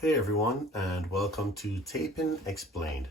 Hey everyone, and welcome to Taping Explained.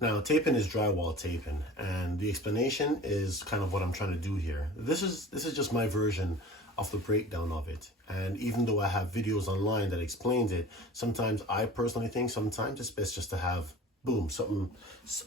Now, taping is drywall taping, and the explanation is kind of what I'm trying to do here. This is just my version of the breakdown of it. And even though I have videos online that explains it, sometimes I personally think sometimes it's best just to have, boom,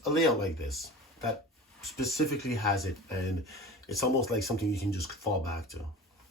a layout like this that specifically has it, and it's almost like something you can just fall back to,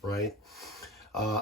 right?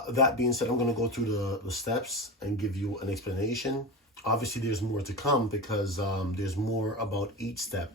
That being said, I'm going to go through the steps and give you an explanation. Obviously, there's more to come because there's more about each step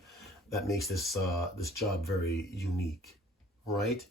that makes this job very unique, right?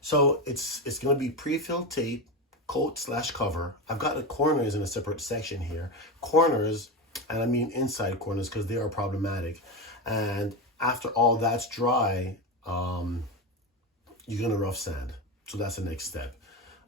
So it's going to be pre-filled tape, coat/cover. I've got the corners in a separate section here. Corners, and I mean inside corners because they are problematic. And after all that's dry, you're going to rough sand. So that's the next step.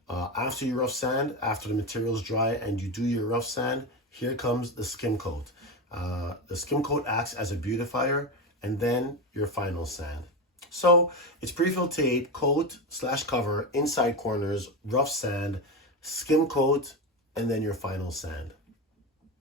After you rough sand, after the material's dry and you do your rough sand, here comes the skim coat. The skim coat acts as a beautifier and then your final sand. So it's pre-filled tape, coat/cover, inside corners, rough sand, skim coat, and then your final sand.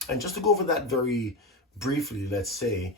And just to go over that very briefly, let's say,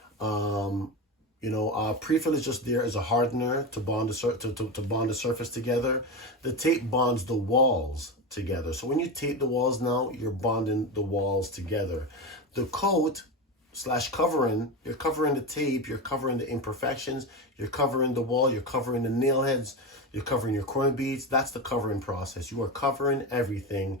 pre-fill is just there as a hardener to bond the surface together. The tape bonds the walls together. So when you tape the walls now, you're bonding the walls together. The coat/covering, you're covering the tape, you're covering the imperfections, you're covering the wall, you're covering the nail heads, you're covering your corner beads. That's the covering process. You are covering everything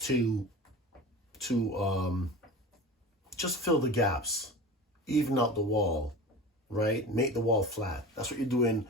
to just fill the gaps, even out the wall, right? Make the wall flat. That's what you're doing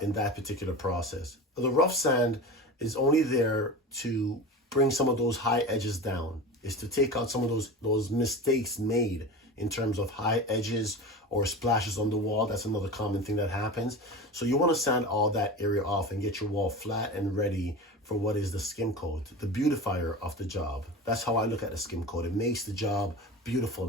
in that particular process. The rough sand is only there to bring some of those high edges down. Is to take out some of those mistakes made in terms of high edges or splashes on the wall. That's another common thing that happens. So you want to sand all that area off and get your wall flat and ready for what is the skim coat, the beautifier of the job. That's how I look at the skim coat. It makes the job beautiful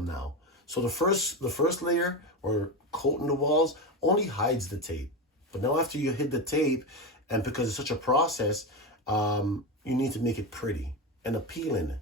now. So the first layer, or coating the walls, only hides the tape. But now after you hit the tape, and because it's such a process, you need to make it pretty and appealing.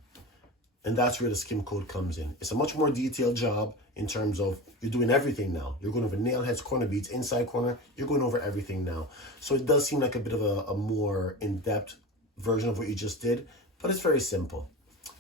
And that's where the skim coat comes in. It's a much more detailed job in terms of you're doing everything now. You're going over nail heads, corner beads, inside corner. You're going over everything now. So it does seem like a bit of a more in-depth version of what you just did, but it's very simple.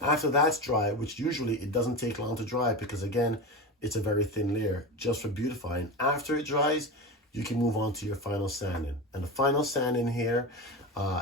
After that's dry, which usually it doesn't take long to dry because again, it's a very thin layer just for beautifying. After it dries, you can move on to your final sanding. And the final sanding here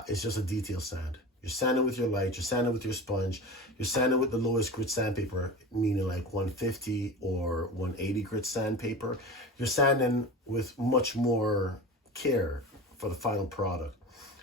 is just a detail sand. You're sanding with your light, you're sanding with your sponge, you're sanding with the lowest grit sandpaper, meaning like 150 or 180 grit sandpaper. You're sanding with much more care for the final product.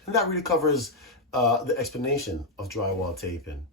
And that really covers the explanation of drywall taping.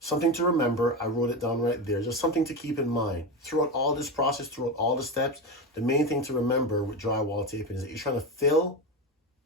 Something to remember, I wrote it down right there, just something to keep in mind. Throughout all this process, throughout all the steps, the main thing to remember with drywall taping is that you're trying to fill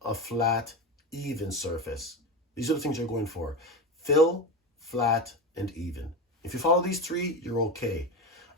a flat, even surface. These are the things you're going for. Fill, flat, and even. If you follow these three, you're okay.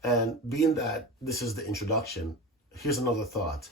And being that this is the introduction, here's another thought.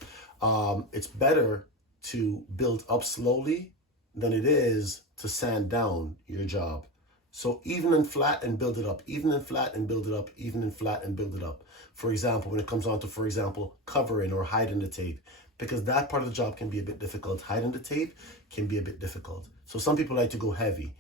It's better to build up slowly than it is to sand down your job. So even and flat and build it up, even and flat and build it up, even and flat and build it up. For example, when it comes on to, for example, covering or hiding the tape, because that part of the job can be a bit difficult. Hiding the tape can be a bit difficult. So some people like to go heavy.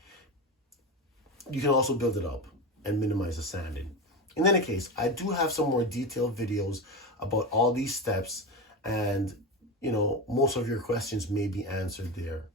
You can also build it up and minimize the sanding. In any case, I do have some more detailed videos about all these steps, and most of your questions may be answered there.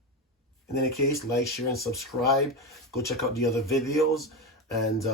In any case, like, share, and subscribe. Go check out the other videos. And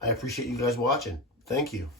I appreciate you guys watching. Thank you.